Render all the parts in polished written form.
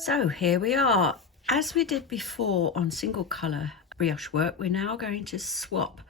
So here we are. As we did before on single colour brioche work, we're now going to swap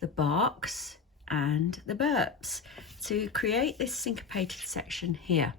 the barks and the burps to create this syncopated section here.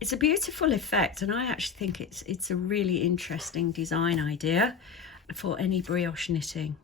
It's a beautiful effect, and I actually think it's a really interesting design idea for any brioche knitting.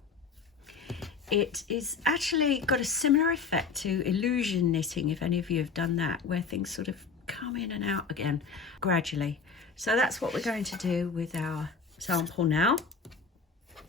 It is actually got a similar effect to illusion knitting, if any of you have done that, where things sort of come in and out again gradually. So that's what we're going to do with our sample now.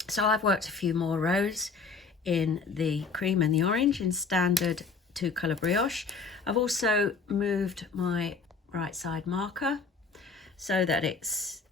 So I've worked a few more rows in the cream and the orange in standard 2-colour brioche. I've also moved my right side marker so that it's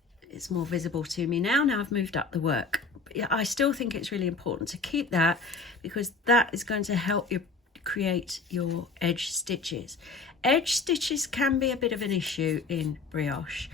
more visible to me now. Now I've moved up the work. I still think it's really important to keep that, because that is going to help you create your edge stitches. Edge stitches can be a bit of an issue in brioche.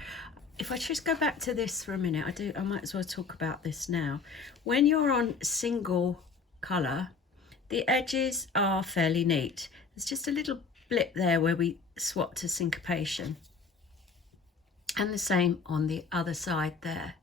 If I just go back to this for a minute, I might as well talk about this now. When you're on single colour, the edges are fairly neat. There's just a little blip there where we swap to syncopation, and the same on the other side there.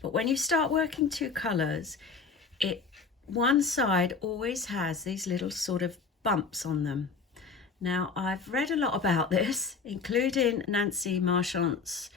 But when you start working 2 colours, one side always has these little sort of bumps on them. Now, I've read a lot about this, including Nancy Marchant's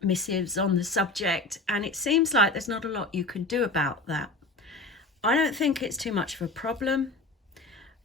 missives on the subject, and it seems like there's not a lot you can do about that. I don't think it's too much of a problem,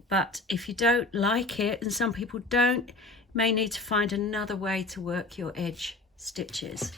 but if you don't like it, and some people don't, you may need to find another way to work your edge stitches.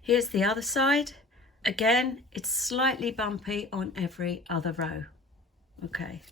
Here's the other side. Again, it's slightly bumpy on every other row. Okay,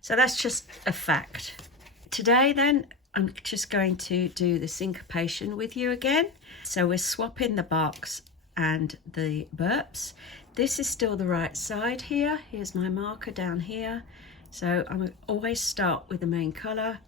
so that's just a fact. Today then, I'm just going to do the syncopation with you again. So we're swapping the barks and the burps. This is still the right side here. Here's my marker down here. So I'm always start with the main colour.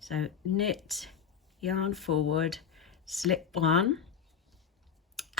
So knit, yarn forward, slip 1.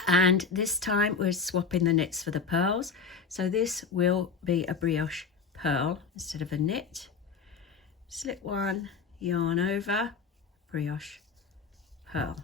And this time we're swapping the knits for the pearls. So this will be a brioche pearl instead of a knit. Slip 1, yarn over, brioche pearl.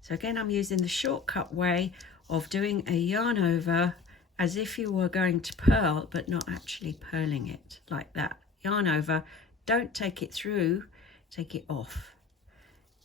So again, I'm using the shortcut way of doing a yarn over as if you were going to purl, but not actually purling it like that. Yarn over, don't take it through, take it off.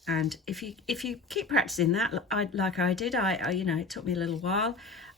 And if you keep practicing that, like I did, you know, it took me a little while.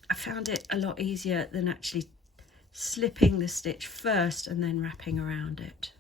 I found it a lot easier than actually slipping the stitch first and then wrapping around it.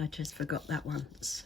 I just forgot that once.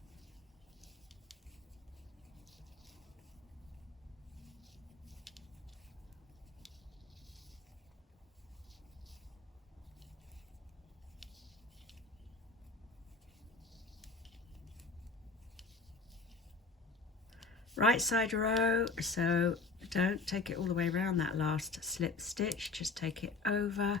Right side row, so don't take it all the way around that last slip stitch, just take it over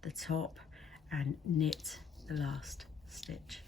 the top and knit the last stitch.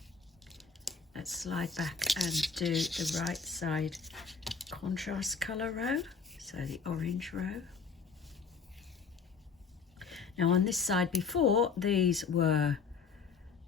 Let's slide back and do the right side contrast colour row, so the orange row. Now on this side before, these were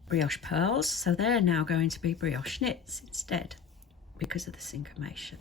brioche pearls, so they're now going to be brioche knits instead because of the syncopation.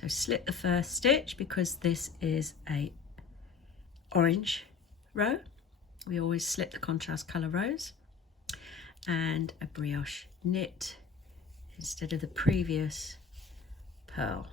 So slip the first stitch because this is a orange row. We always slip the contrast colour rows, and a brioche knit instead of the previous pearl.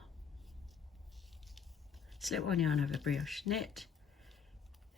Slip 1 yarn over brioche knit,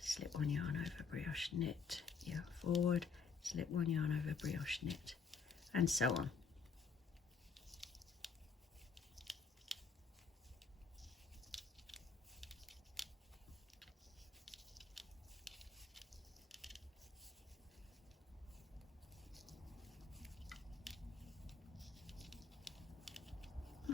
slip 1 yarn over brioche knit, yarn forward, slip 1 yarn over brioche knit, and so on.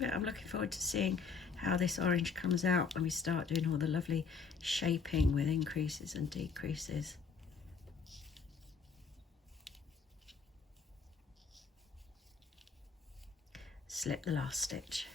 I'm looking forward to seeing how this orange comes out when we start doing all the lovely shaping with increases and decreases. slip the last stitch.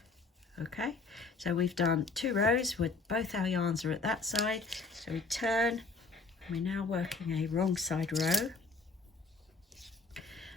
Okay, so we've done 2 rows with both our yarns are at that side, so we turn. We're now working a wrong side row,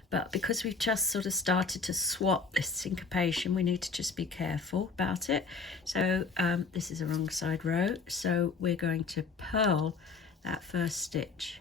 but because we've just sort of started to swap this syncopation, we need to just be careful about it. So this is a wrong side row, so we're going to purl that first stitch,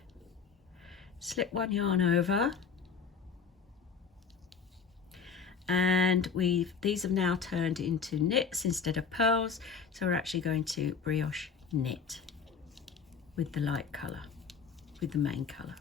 slip 1 yarn over, and these have now turned into knits instead of pearls, so we're actually going to brioche knit with the light colour, with the main colour.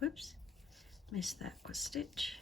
Whoops, missed that stitch.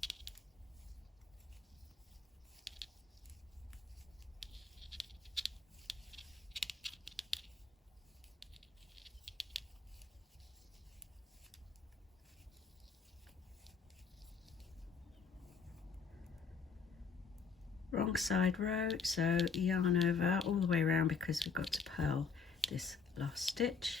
Wrong side row, so yarn over all the way around because we've got to purl this last stitch.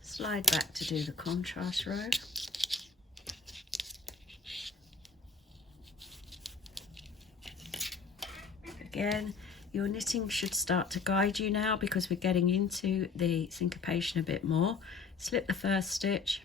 Slide back to do the contrast row. Again, your knitting should start to guide you now because we're getting into the syncopation a bit more. Slip the first stitch.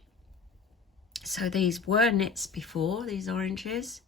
So these were knits before, these oranges,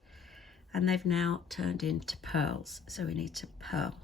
and they've now turned into pearls. So we need to purl,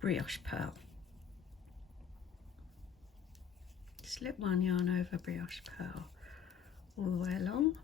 brioche purl. Slip 1 yarn over, brioche purl all the way along.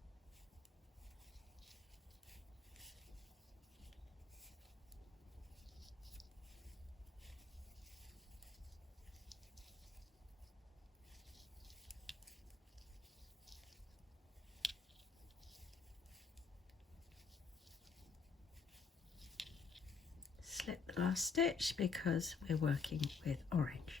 Slip the last stitch because we're working with orange.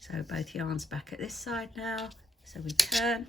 So both yarns back at this side now, so we turn,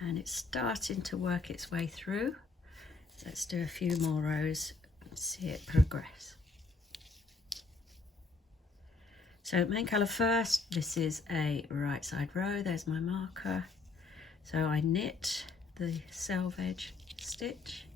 and it's starting to work its way through. So let's do a few more rows and see it progress. So main colour first, this is a right side row, there's my marker. So I knit the selvage stitch,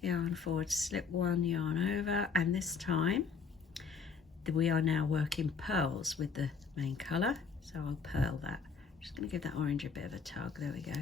yarn forward, slip 1 yarn over, and this time we are now working pearls with the main colour. So I'll purl that. I'm just going to give that orange a bit of a tug, there we go.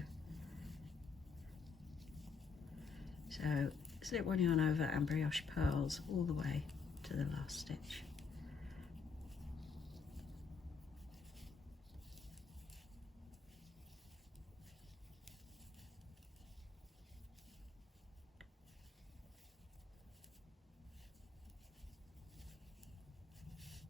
So slip 1 yarn over and brioche pearls all the way to the last stitch.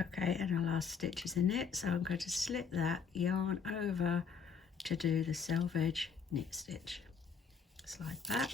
Okay, and our last stitch is a knit, so I'm going to slip that yarn over to do the selvage knit stitch. Slide back.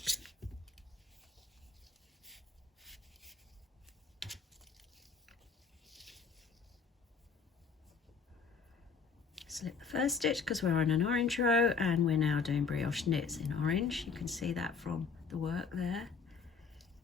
Slip the first stitch because we're on an orange row, and we're now doing brioche knits in orange. You can see that from the work there.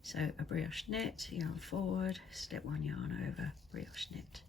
So a brioche knit, yarn forward, slip 1 yarn over, brioche knit.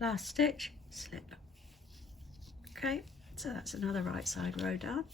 last stitch, slip. Okay, so that's another right side row done.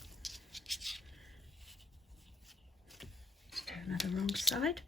Let's do another wrong side.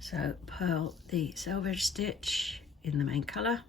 So purl the selvage stitch in the main colour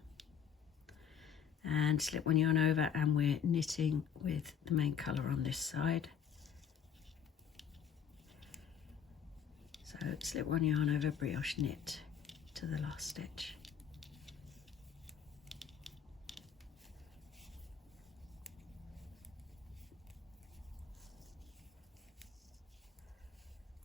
and slip one yarn over, and we're knitting with the main colour on this side. So slip one yarn over, brioche knit to the last stitch.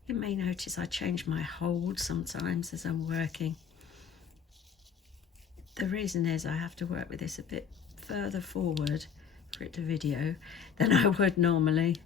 You may notice I change my hold sometimes as I'm working. The reason is I have to work with this a bit further forward for it to video than I would normally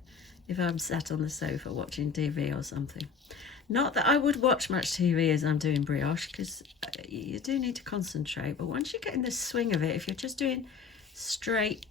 if I'm sat on the sofa watching TV or something. Not that I would watch much TV as I'm doing brioche, because you do need to concentrate, but once you get in the swing of it, if you're just doing straight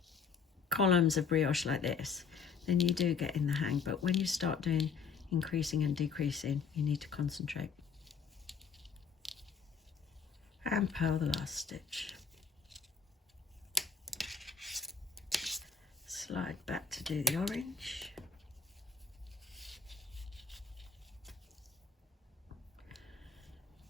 columns of brioche like this, then you do get in the hang. But when you start doing increasing and decreasing, you need to concentrate. And purl the last stitch. Slide back to do the orange.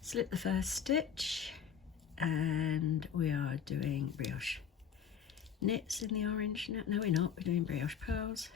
Slip the first stitch, and we are doing brioche knits in the orange. No, we're not, we're doing brioche pearls.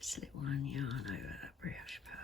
Slip one yarn over that brioche pearl.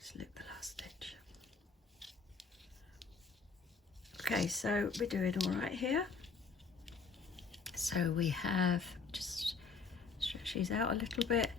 Slip the last stitch. Okay, so we're doing all right here. So we have just stretch these out a little bit.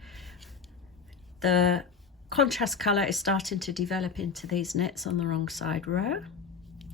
The contrast colour is starting to develop into these knits on the wrong side row,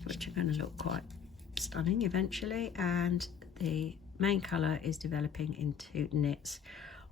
which are going to look quite stunning eventually, and the main colour is developing into knits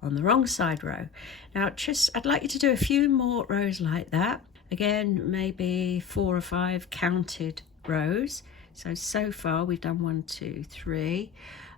on the wrong side row. Now I'd like you to do a few more rows like that. Again, maybe 4 or 5 counted rows. So far we've done 1, 2, 3,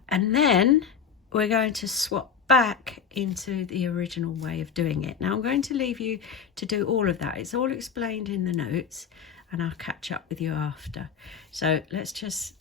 and then we're going to swap back into the original way of doing it. Now I'm going to leave you to do all of that. It's all explained in the notes, and I'll catch up with you after. So let's just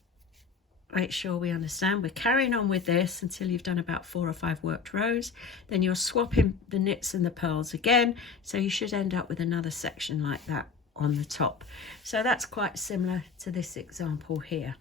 make sure we understand. We're carrying on with this until you've done about 4 or 5 worked rows. Then you're swapping the knits and the pearls again, so you should end up with another section like that on the top. So that's quite similar to this example here.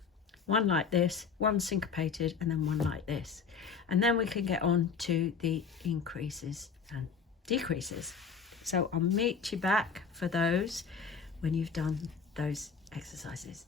One like this, one syncopated, and then one like this. And then we can get on to the increases and decreases. So I'll meet you back for those when you've done those exercises.